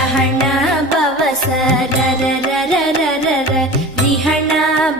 ரஹண பவச ரர ரர ரர ர ரிஹண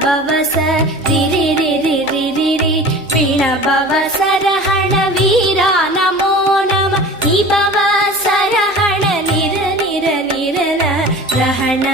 பவச ரிரி ரிரி ரிரி ரி பிண பவச ரஹண வீரா நமோ நம நிபவ சரஹண நிர நிர நிரன ரஹண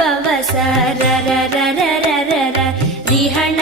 பவச ரர ரர ரர ர ரிஹண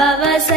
பவச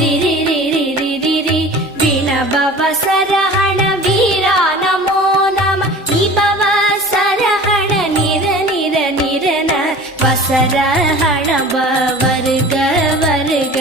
ரிரி ரிரி ரிரி ரி பிண பவச ரஹண வீரா நமோ நம நிபவ சரஹண நிர நிர நிரன வசரஹண வருக வருக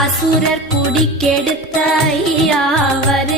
அசுரர் குடிக்கெடுத்த ஐயா வருக